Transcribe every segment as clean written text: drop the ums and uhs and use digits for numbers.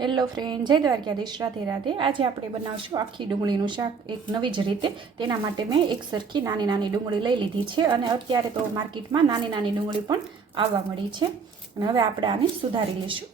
Hello friend, જય દ્વારકાધીશ, રાધે રાધે। આજે આપણે બનાવશું આખી ડુંગળીનું શાક એક નવી જ રીતે। તેના માટે મેં એક સરખી નાની નાની ડુંગળી લઈ લીધી છે અને અત્યારે તો માર્કેટમાં નાની નાની ડુંગળી પણ આવવા મળી છે અને હવે આપણે આને સુધારી લઈશું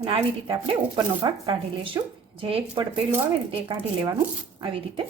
અને આવી રીતે આપણે ઉપરનો ભાગ કાઢી લઈશું। જે એક પડ પેલું આવે ને તે કાઢી લેવાનું આવી રીતે।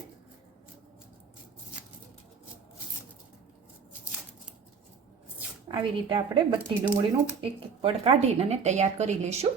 આવી રીતે આપણે બધી ડુંગળીનું એક એક પડ કાઢીને અને તૈયાર કરી લઈશું।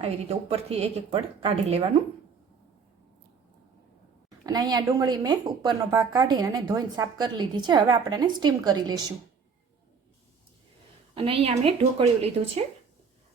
આવી રીતે ઉપરથી એક એક પડ કાઢી લેવાનું અને અહીંયા ડુંગળી મેં ઉપરનો ભાગ કાઢીને અને ધોઈને સાફ કરી લીધી છે। હવે આપણે એને સ્ટીમ કરી લઈશું અને અહીંયા મેં ઢોકળિયું લીધું છે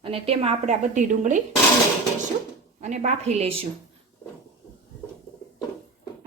અને તેમાં આપણે આ બધી ડુંગળી ઉમેરી દઈશું અને બાફી લઈશું।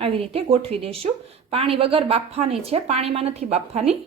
આવી રીતે ગોઠવી દઈશું। પાણી વગર બાફવાની છે, પાણીમાં નથી બાફવાની,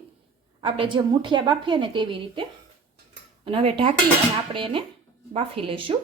આપણે જે મુઠિયા બાફીએ ને તેવી રીતે। અને હવે ઢાંકી અને આપણે એને બાફી લઈશું।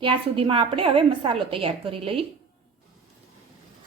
ત્યાં સુધીમાં આપણે હવે મસાલો તૈયાર કરી લઈએ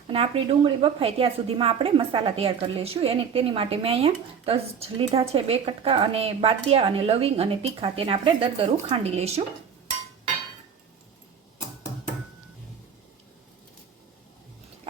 અને આપણી ડુંગળી બફાય ત્યાં સુધીમાં આપણે મસાલા તૈયાર કરી લઈશું। તેની માટે મેં અહીંયા તજ લીધા છે 2 કટકા અને બાદિયા અને લવિંગ અને તીખા, તેને આપણે દરદરું ખાંડી લઈશું।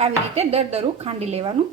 આવી રીતે દરદરું ખાંડી લેવાનું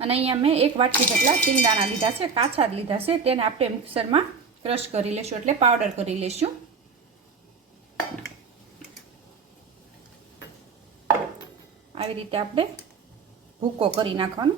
અને અહીંયા મેં 1 વાટકી જેટલા સિંગદાણા લીધા છે, કાચા જ લીધા છે, તેને આપણે મિક્સરમાં ક્રશ કરી લઈશું, એટલે પાવડર કરી લઈશું। આવી રીતે આપણે ભૂકો કરી નાખવાનો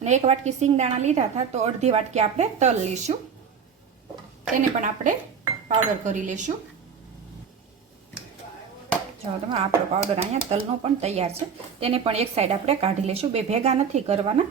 અને 1 વાટકી સિંગદાણા લીધા હતા તો અડધી વાટકી આપણે તલ લઈશું, તેને પણ આપણે પાવડર કરી લઈશું। જો તમે આપણો પાવડર અહીંયા તલનો પણ તૈયાર છે, તેને પણ એક સાઈડ આપણે કાઢી લઈશું, બે ભેગા નથી કરવાના।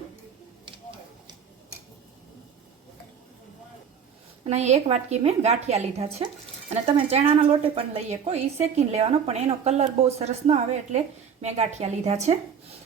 અને અહીં 1 વાટકી મેં ગાંઠિયા લીધા છે અને તમે ચણાનો લોટ પણ લઈ શકો, એ શેકીને લેવાનો, પણ એનો કલર બહુ સરસ ન આવે એટલે મેં ગાંઠિયા લીધા છે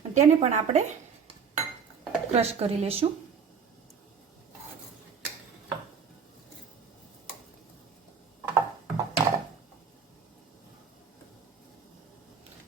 અને તેને પણ આપણે ક્રશ કરી લઈશું।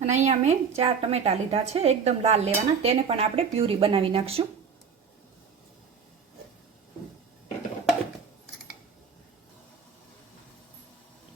અને અહીંયા મેં 4 ટમેટા લીધા છે, એકદમ લાલ લેવાના, તેને પણ આપણે પ્યુરી બનાવી નાખશું।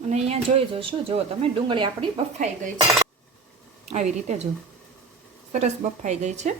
અને અહીંયા જોઈ જોશું, જો તમે ડુંગળી આપણી બફાઈ ગઈ છે, આવી રીતે જો સરસ બફાઈ ગઈ છે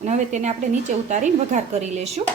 અને હવે તેને આપણે નીચે ઉતારી વઘાર કરી લઈશું।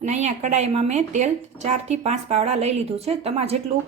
અને અહીંયા કડાઈમાં મેં તેલ 4 થી 5 પાવડા લઈ લીધું છે, તમારે જેટલું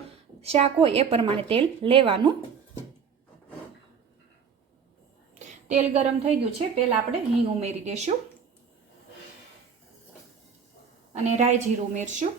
શાક હોય એ પ્રમાણે તેલ લેવાનું। તેલ ગરમ થઈ ગયું છે, પહેલા આપણે હિંગ ઉમેરી દઈશું અને રાઈ જીરું ઉમેરશું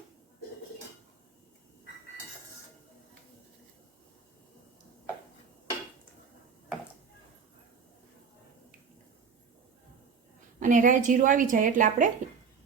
અને રાઈ જીરું આવી જાય એટલે આપણે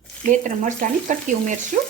2-3 મરચાંની કટકી ઉમેરશું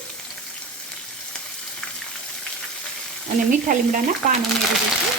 અને મીઠા લીમડાના પાન ઉમેરી દઈશું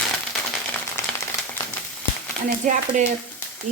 અને જે આપણે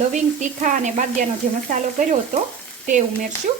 લવિંગ, તીખા અને બાદિયાનો જે મસાલો કર્યો હતો તે ઉમેરશું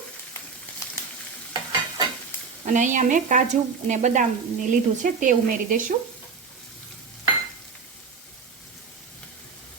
અને અહીંયા મેં કાજુ અને બદામ લીધું છે તે ઉમેરી દઈશું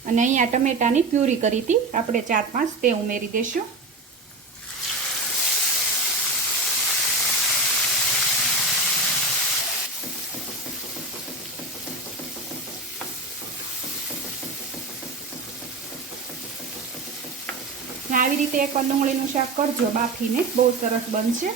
અને અહીંયા ટમેટાની પ્યુરી કરી હતી આપણે 4-5 તે ઉમેરી દઈશું આવી રીતે એક ડુંગળીનું શાક કરજો બાફીને, બહુ સરસ બનશે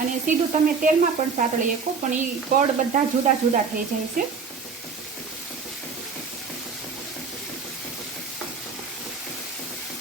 અને સીધું તમે તેલમાં પણ સાતળી શકો, પણ એ પડ બધા જુદા જુદા થઈ જાય છે।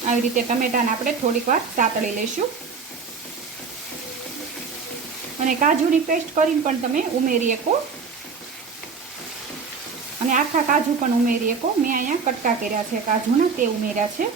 આવી રીતે ટમેટાને આપણે થોડીક વાર સાતળી લઈશું અને કાજુની પેસ્ટ કરીને પણ તમે ઉમેરી શકો અને આખા કાજુ પણ ઉમેરી શકો। મેં અહીંયા કટકા કર્યા છે કાજુના, તે ઉમેર્યા છે।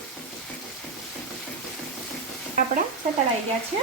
આપણા સતળાઈ ગયા છે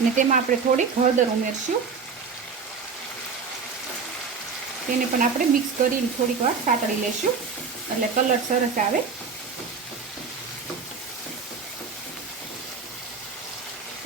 અને તેમાં આપણે થોડીક હળદર ઉમેરશું, તેને પણ આપણે મિક્સ કરીને થોડીક વાર સાતળી લઈશું એટલે કલર સરસ આવે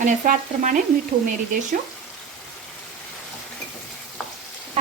અને સ્વાદ પ્રમાણે મીઠું ઉમેરી દઈશું।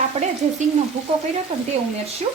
આપણે જે સિંગનો ભૂકો કર્યો હતો ને તે ઉમેરશું.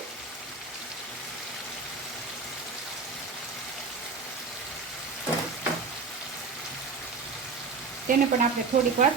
તેને પણ આપણે થોડીક વાર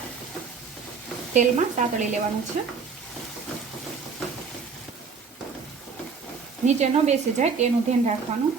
તેલમાં સાતળી લેવાનું છે. નીચે ન બેસી જાય તેનું ધ્યાન રાખવાનું.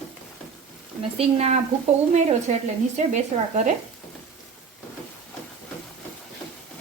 અને સિંગના ભૂકો ઉમેર્યો છે એટલે નીચે બેસવા કરે.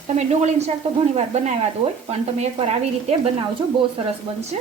તમે ડુંગળીનું શાક તો ઘણી વાર બનાવ્યા જ હોય, પણ તમે એકવાર આવી રીતે બનાવજો, બહુ સરસ બનશે.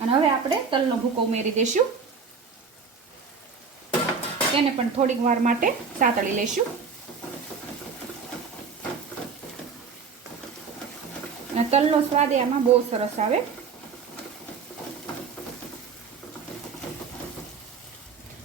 અને હવે આપણે તલનો ભૂકો ઉમેરી દઈશું. તેને પણ થોડીક વાર માટે સાતળી લઈશું. અને તલનો સ્વાદ આમાં બહુ સરસ આવે.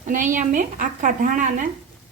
અને અહીંયા મેં આખા ધાણાને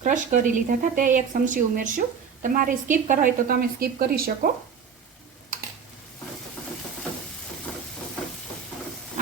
ક્રશ કરી લીધા હતા, તે 1 ચમચી ઉમેરશું. તમારે સ્કીપ કરવા હોય તો તમે સ્કીપ કરી શકો.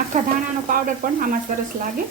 આખા ધાણાનો પાવડર પણ આમાં સરસ લાગે.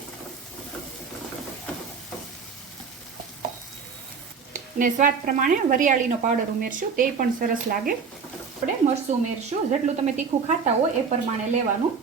અને સ્વાદ પ્રમાણે વરિયાળીનો પાવડર ઉમેરશું, તે પણ સરસ લાગે. આપણે મરચું ઉમેરશું, જેટલું તમે તીખું ખાતા હો એ પ્રમાણે લેવાનું.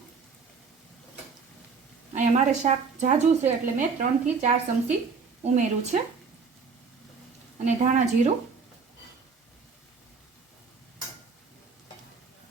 અહીંયા મારે શાક જાજુ છે એટલે મેં 3 થી 4 ચમચી ઉમેર્યું છે. અને ધાણા જીરું,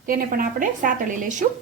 તેને પણ આપણે સાતળી લઈશું.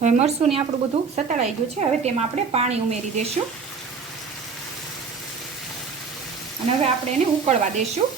હવે મરચું ને આપણું બધું સતળાઈ ગયું છે. હવે તેમાં આપણે પાણી ઉમેરી દઈશું. અને હવે આપણે એને ઉકળવા દઈશું.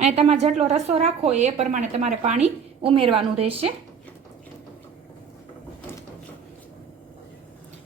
અને તમારે જેટલો રસો રાખો એ પ્રમાણે તમારે પાણી ઉમેરવાનું રહેશે.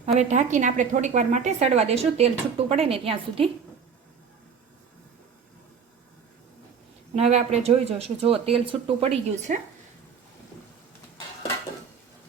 હવે ઢાંકીને આપણે થોડીક વાર માટે સડવા દઈશું, તેલ છૂટું પડે ને ત્યાં સુધી. અને હવે આપણે જોઈ જોઈશું. જો તેલ છૂટું પડી ગયું છે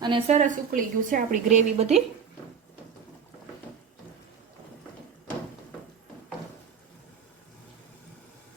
અને સરસ ઉકળી ગયું છે આપણી ગ્રેવી બધી.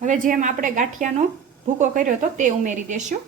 હવે જેમ આપણે ગાંઠિયાનો ભૂકો કર્યો હતો તે ઉમેરી દઈશું.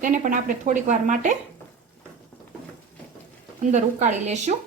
તેને પણ આપણે થોડીક વાર માટે અંદર ઉકાળી લેશું.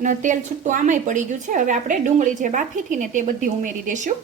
અને તેલ છૂટું આમાંય પડી ગયું છે. હવે આપણે ડુંગળી જે બાફી હતી ને તે બધી ઉમેરી દઈશું.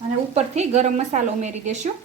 અને ઉપરથી ગરમ મસાલો ઉમેરી દઈશું.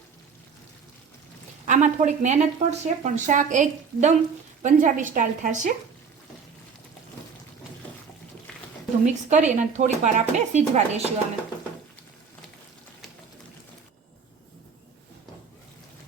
આમાં થોડીક મહેનત પડશે પણ શાક એકદમ પંજાબી સ્ટાઇલ થશે. મિક્સ કરીને થોડીક વાર આપણે સીજવા દઈશું. આને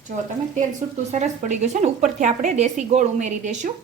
જો તમે તેલ છૂટું સરસ પડી ગયું છે ને ઉપરથી આપણે દેશી ગોળ ઉમેરી દઈશું.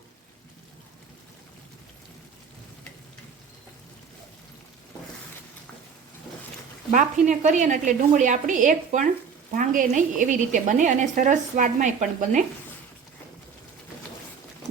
બાફીને કરીએ ને એટલે ડુંગળી આપણી એક પણ ભાંગે નહીં એવી રીતે બને અને સરસ સ્વાદમાંય પણ બને,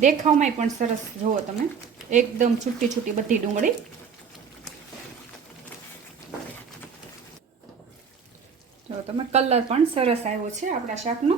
દેખાવમાંય પણ સરસ. જુઓ તમે એકદમ છૂટી છૂટી બધી ડુંગળી. જો તમે કલર પણ સરસ આવ્યો છે આપણા શાકનો.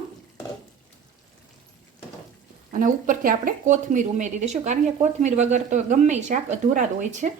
અને ઉપરથી આપણે કોથમીર ઉમેરી દઈશું, કારણ કે કોથમીર વગર તો ગમે શાક અધૂરા જ હોય છે.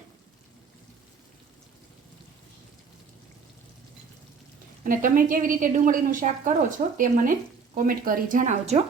અને તમે કેવી રીતે ડુંગળીનું શાક કરો છો તે મને કોમેન્ટ કરી જણાવજો.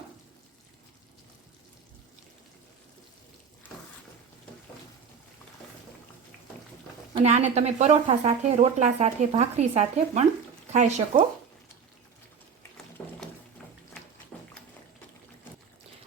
અને આને તમે પરોઠા સાથે, રોટલા સાથે, ભાખરી સાથે પણ ખાઈ શકો.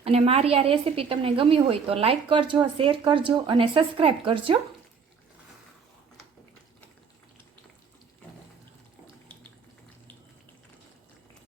અને મારી આ રેસીપી તમને ગમી હોય તો લાઈક કરજો, શેર કરજો અને સબસ્ક્રાઈબ કરજો.